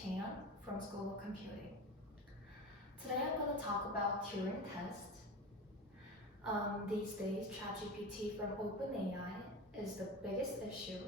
Chan from School of Computing. Today I'm going to talk about Turing test. These days, ChatGPT from OpenAI is the biggest issue,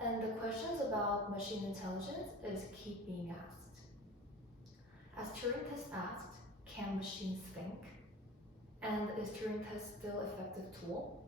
and the questions about machine intelligence keep being asked. As Turing test asked, can machines think? And is Turing test still an effective tool?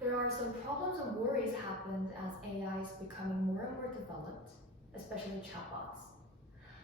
There are some problems and worries happened as AI is becoming more and more developed, especially chatbots.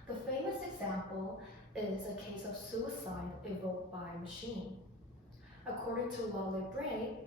The famous example is a case of suicide evoked by a machine. According to Lale Bray,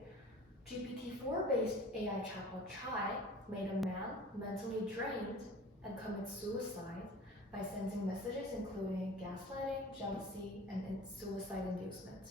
GPT-4-based AI chatbot Chai made a man mentally drained and commit suicide by sending messages including gaslighting, jealousy, and suicide inducement.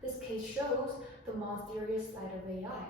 This case shows the mysterious side of AI.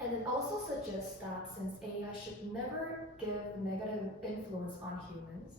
And it also suggests that since AI should never give negative influence on humans,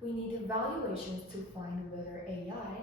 we need evaluations to find whether AI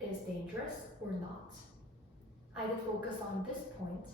is dangerous or not. I did focus on this point,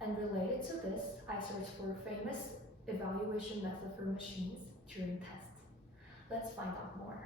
and related to this, I searched for a famous evaluation method for machines Turing test. Let's find out more.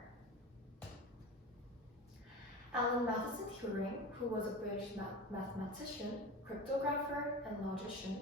Alan Matheson Turing, who was a British mathematician, cryptographer, and logician,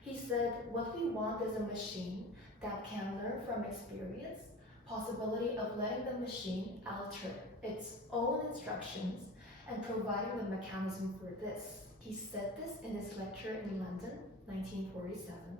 he said, "What we want is a machine that can learn from experience, possibility of letting the machine alter its own instructions, and providing the mechanism for this." He said this in his lecture in London, 1947,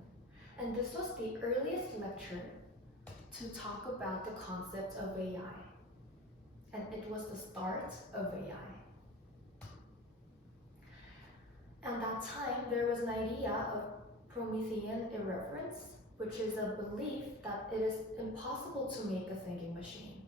and this was the earliest lecture to talk about the concept of AI. And it was the start of AI. At that time, there was an idea of Promethean irreverence, which is a belief that it is impossible to make a thinking machine.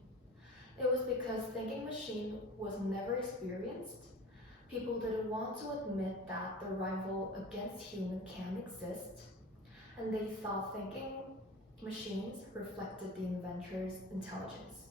It was because thinking machine was never experienced. People didn't want to admit that the rival against human can exist, and they thought thinking machines reflected the inventor's intelligence.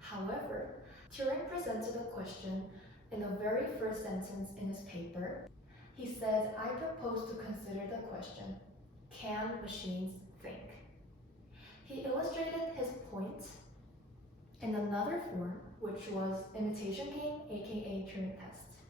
However, Turing presented a question in the very first sentence in his paper. He said, "I propose to consider the question, can machines think?" He illustrated his point in another form, which was imitation game, aka Turing test.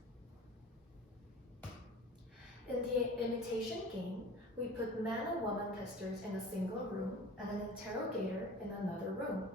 In the imitation game, we put man and woman testers in a single room and an interrogator in another room.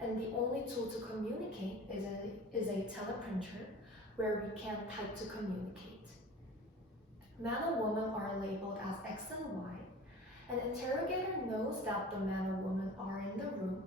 And the only tool to communicate is a teleprinter where we can type to communicate. Man and woman are labeled as X and Y. An interrogator knows that the man and woman are in the room,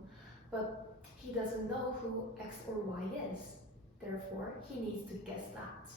but he doesn't know who X or Y is. Therefore, he needs to guess that.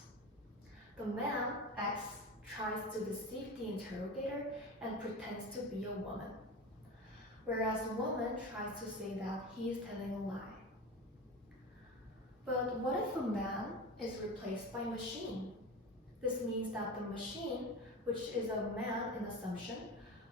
The man, X, tries to deceive the interrogator and pretends to be a woman, whereas the woman tries to say that he is telling a lie. But what if a man is replaced by machine? This means that the machine, which is a man in assumption,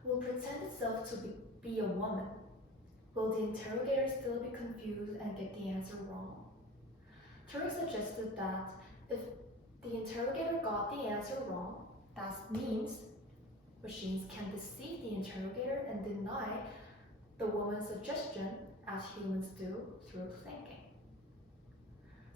will pretend itself to be a woman. Will the interrogator still be confused and get the answer wrong? Turing suggested that if the interrogator got the answer wrong, that means machines can deceive the interrogator and deny the woman's suggestion as humans do through thinking.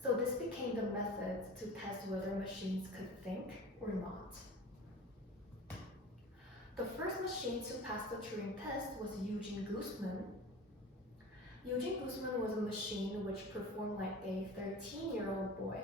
So this became the method to test whether machines could think or not. The first machine to pass the Turing test was Eugene Goosman. Eugene Goosman was a machine which performed like a 13-year-old boy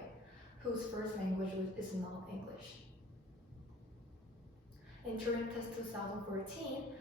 whose first language is not English. In Turing test 2014,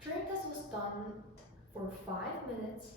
Turing test was done for 5 minutes,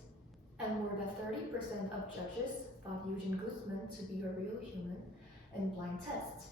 and more than 30% of judges thought Eugene Goosman to be a real human in blind tests.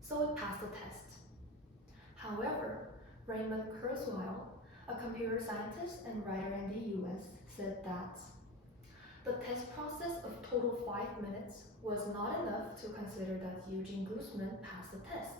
So it passed the test. However, Raymond Kurzweil, a computer scientist and writer in the US, said that the test process of total 5 minutes was not enough to consider that Eugene Goosman passed the test.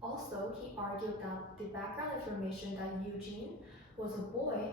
Also, he argued that the background information that Eugene was a boy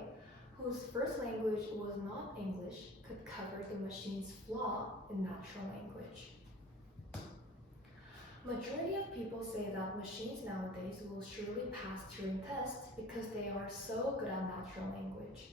whose first language was not English could cover the machine's flaw in natural language. Majority of people say that machines nowadays will surely pass Turing tests because they are so good at natural language.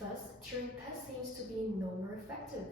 Thus, Turing test seems to be no more effective.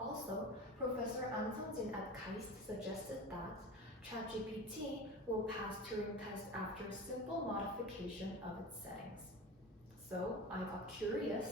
Also, Professor Antonzin at KAIST suggested that ChatGPT will pass Turing test after simple modification of its settings. So I got curious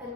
and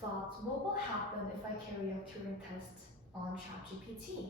thought, what will happen if I carry out Turing tests on ChatGPT?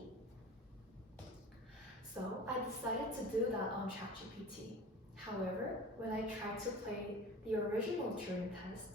So I decided to do that on ChatGPT. However, when I tried to play the original Turing test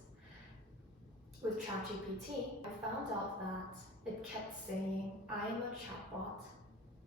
with ChatGPT, I found out that it kept saying, I'm a chatbot,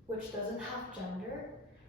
which doesn't have gender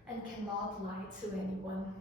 and cannot lie to anyone.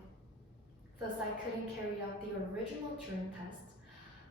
Thus, I couldn't carry out the original Turing test,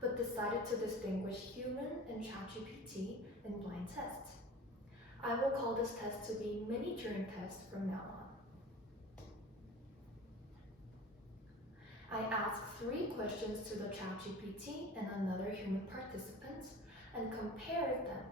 but decided to distinguish human and ChatGPT in blind tests. I will call this test to be mini Turing test from now on. I asked 3 questions to the ChatGPT and another human participant and compared them.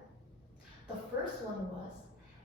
The first one was,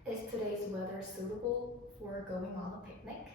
is today's weather suitable for going on a picnic?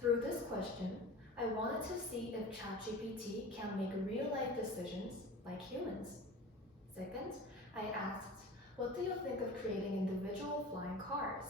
Through this question, I wanted to see if ChatGPT can make real-life decisions like humans. Second, I asked, what do you think of creating individual flying cars?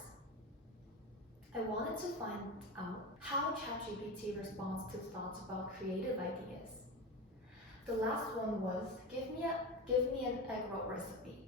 I wanted to find out how ChatGPT responds to thoughts about creative ideas. The last one was, give me an egg roll recipe.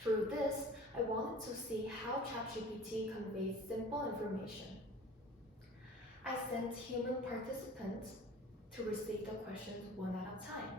Through this, I wanted to see how ChatGPT conveys simple information. I sent human participants to receive the questions one at a time.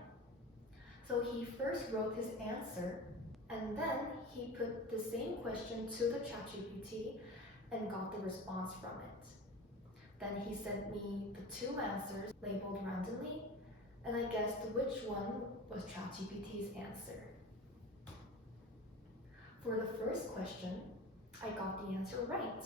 So he first wrote his answer, and then he put the same question to the ChatGPT and got the response from it. Then he sent me the 2 answers labeled randomly, and I guessed which one was ChatGPT's answer. For the first question, I got the answer right.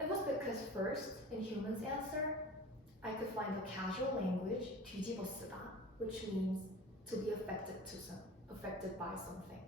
It was because first, in human's answer, I could find the casual language 뒤집어 쓰다, which means to be affected by something.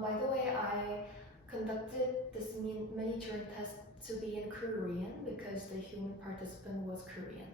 By the way, I conducted this mini Turing test to be in Korean because the human participant was Korean.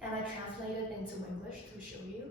And I translated into English to show you.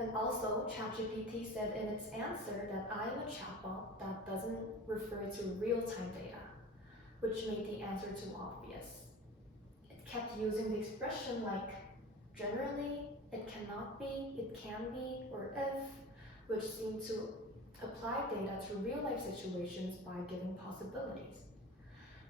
And also ChatGPT said in its answer that I'm a chatbot that doesn't refer to real-time data, which made the answer too obvious. It kept using the expression like generally, it cannot be, it can be, or if, which seemed to apply data to real-life situations by giving possibilities.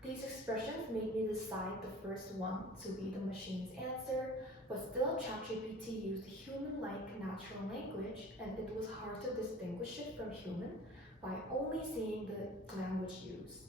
These expressions made me decide the first one to be the machine's answer, but still ChatGPT used human-like natural language, and it was hard to distinguish it from human by only seeing the language used.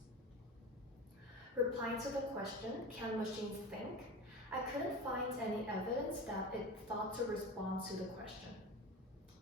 Replying to the question, can machines think? I couldn't find any evidence that it thought to respond to the question.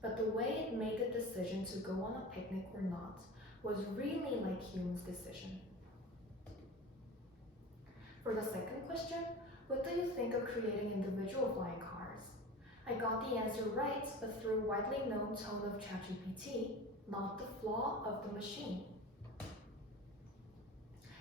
But the way it made the decision to go on a picnic or not was really like humans' decision. For the second question, what do you think of creating individual flying cars? I got the answer right, but through widely known tone of ChatGPT, not the flaw of the machine.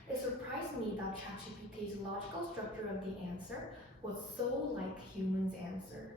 It surprised me that ChatGPT's logical structure of the answer was so like humans' answer.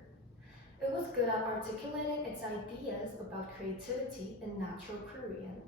It was good at articulating its ideas about creativity in natural Korean,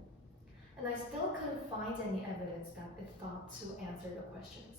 and I still couldn't find any evidence that it thought to answer the questions.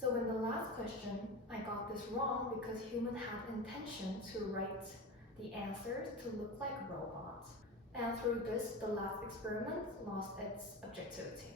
So in the last question, I got this wrong because humans had intention to write the answers to look like robots. And through this, the last experiment lost its objectivity.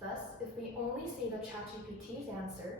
Thus, if we only see the ChatGPT's answer,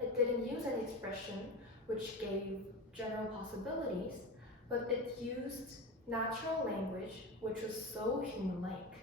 it didn't use an expression which gave general possibilities, but it used natural language which was so human-like.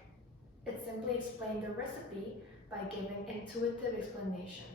It simply explained the recipe by giving intuitive explanations.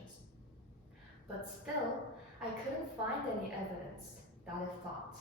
But still, I couldn't find any evidence that it thought.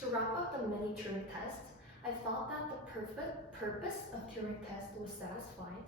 To wrap up the mini Turing test, I thought that the perfect purpose of Turing test was satisfied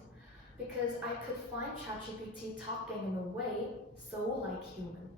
because I could find ChatGPT talking in a way so like human.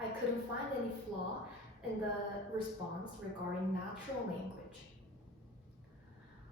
I couldn't find any flaw in the response regarding natural language.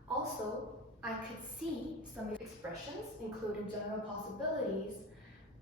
Also, I could see some expressions, including general possibilities,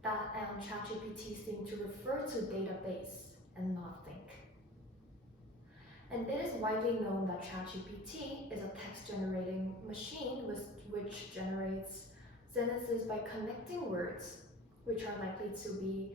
that ChatGPT seemed to refer to database and not think. And it is widely known that ChatGPT is a text-generating machine which generates sentences by connecting words, which are likely to be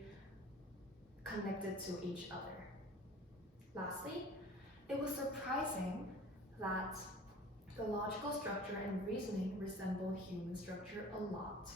connected to each other. Lastly, it was surprising that the logical structure and reasoning resemble human structure a lot.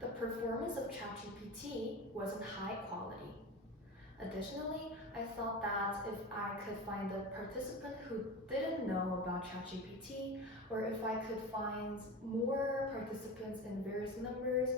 The performance of ChatGPT wasn't high quality. Additionally, I thought that if I could find a participant who didn't know about ChatGPT, or if I could find more participants in various numbers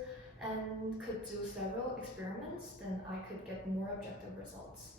and could do several experiments, then I could get more objective results.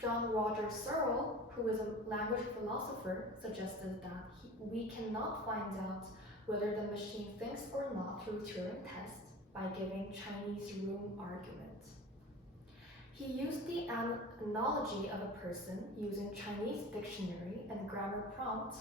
John Roger Searle, who is a language philosopher, suggested that we cannot find out whether the machine thinks or not through Turing tests by giving Chinese room argument. He used the analogy of a person using Chinese dictionary and grammar prompt,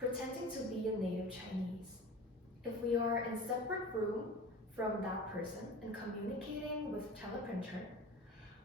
pretending to be a native Chinese. If we are in a separate room from that person and communicating with teleprinter,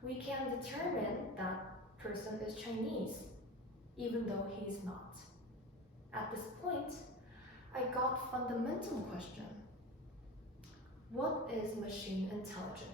we can determine that person is Chinese, even though he is not. At this point, I got fundamental question. What is machine intelligence?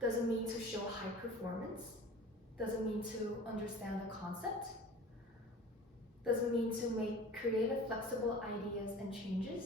Does it mean to show high performance? Does it mean to understand the concept? Does it mean to make creative, flexible ideas and changes?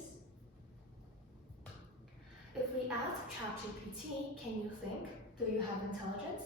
If we ask ChatGPT, can you think? Do you have intelligence?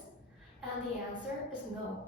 And the answer is no.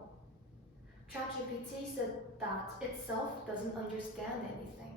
ChatGPT said that itself doesn't understand anything.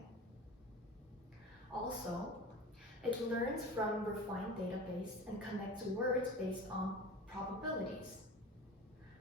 Also, it learns from refined database and connects words based on probabilities,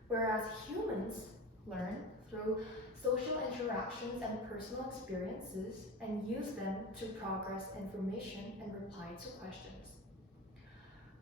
whereas humans learn through social interactions and personal experiences and use them to progress information and reply to questions.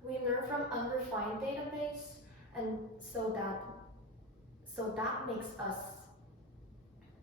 We learn from unrefined database, and so that makes us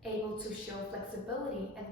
able to show flexibility and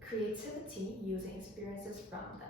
creativity using experiences from them.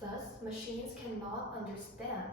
Thus, machines cannot understand.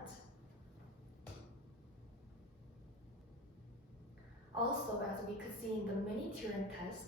Also, as we could see in the mini Turing test,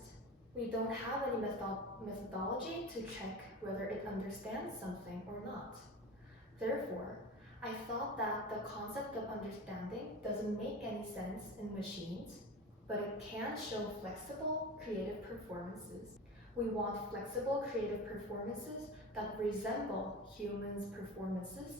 we don't have any methodology to check whether it understands something or not. Therefore, I thought that the concept of understanding doesn't make any sense in machines, but it can show flexible, creative performances. We want flexible, creative performances that resemble humans' performances,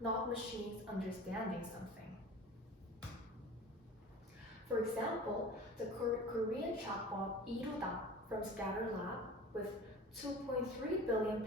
not machines understanding something. For example, the Korean chatbot Iruda from Scatter Lab with 2.3 billion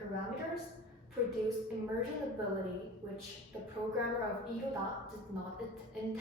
parameters produced emergent ability which the programmer of Iruda did not intend.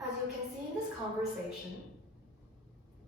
As you can see in this conversation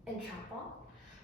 in chatbot,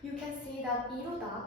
you can see that Iruda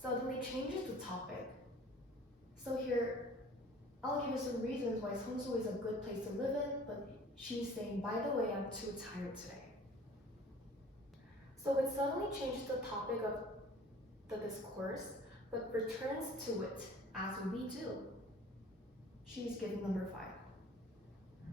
suddenly changes the topic. So here, I'll give you some reasons why Seongsu is a good place to live in, but she's saying, by the way, I'm too tired today. So it suddenly changes the topic of the discourse, but returns to it as we do. She's giving number 5.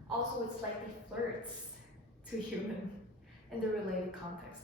Also, it slightly flirts to human in the related context.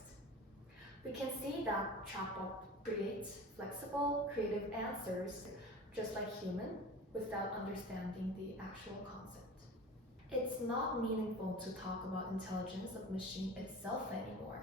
We can see that chatbot creates flexible, creative answers just like human without understanding the actual concept. It's not meaningful to talk about intelligence of machine itself anymore,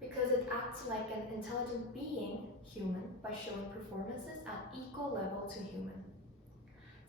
because it acts like an intelligent being, human, by showing performances at equal level to human.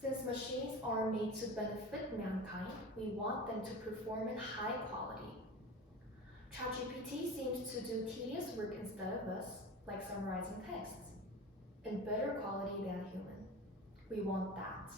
Since machines are made to benefit mankind, we want them to perform in high quality. ChatGPT seems to do tedious work instead of us, like summarizing texts, in better quality than human. We want that.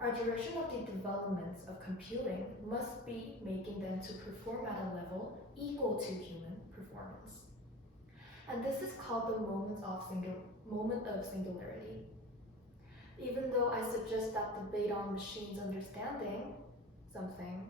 Our direction of the development of computing must be making them to perform at a level equal to human performance. And this is called the moment of singularity. Even though I suggest that debate on machines understanding something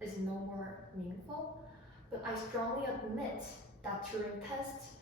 is no more meaningful, but I strongly admit that Turing tests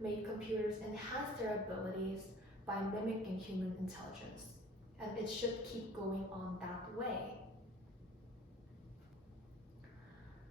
made computers enhance their abilities by mimicking human intelligence, and it should keep going on that way.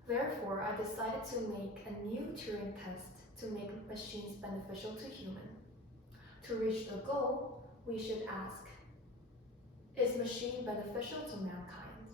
Therefore, I decided to make a new Turing test to make machines beneficial to humans. To reach the goal, we should ask, is machine beneficial to mankind?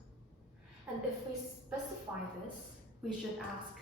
And if we specify this, we should ask,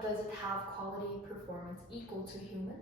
does it have quality performance equal to human?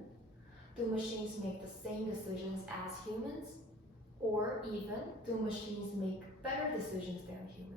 Do machines make the same decisions as humans? Or even, do machines make better decisions than humans?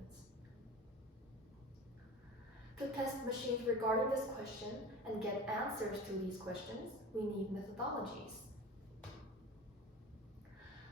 To test machines regarding this question and get answers to these questions, we need methodologies.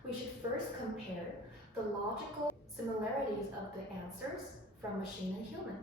We should first compare the logical similarities of the answers from machine and human.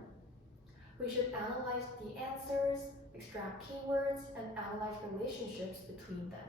We should analyze the answers, extract keywords, and analyze relationships between them.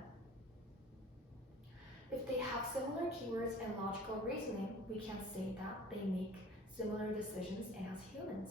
If they have similar keywords and logical reasoning, we can say that they make similar decisions as humans.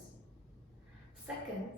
Second,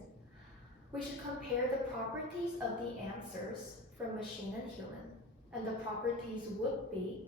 we should compare the properties of the answers from machine and human, and the properties would be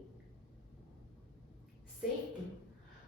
safety,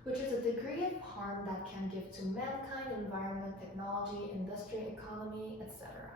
which is a degree of harm that can give to mankind, environment, technology, industry, economy, etc.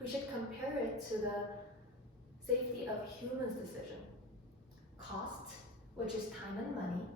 We should compare it to the safety of humans' decision. Cost, which is time and money,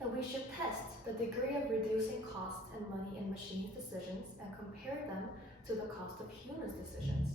and we should test the degree of reducing cost and money in machines' decisions and compare them to the cost of humans' decisions.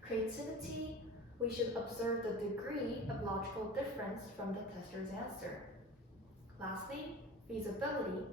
Creativity, we should observe the degree of logical difference from the tester's answer. Lastly, feasibility,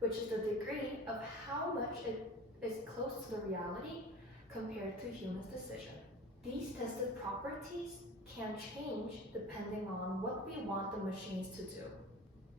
which is the degree of how much it is close to the reality compared to humans' decision. These tested properties can change depending on what we want the machines to do.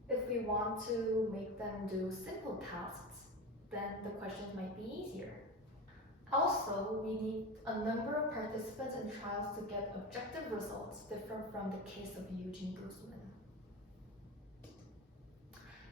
If we want to make them do simple tasks, then the questions might be easier. Also, we need a number of participants in trials to get objective results different from the case of Eugene Guzman.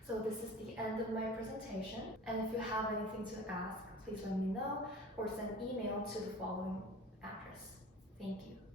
So this is the end of my presentation, and if you have anything to ask, please let me know or send email to the following address. Thank you.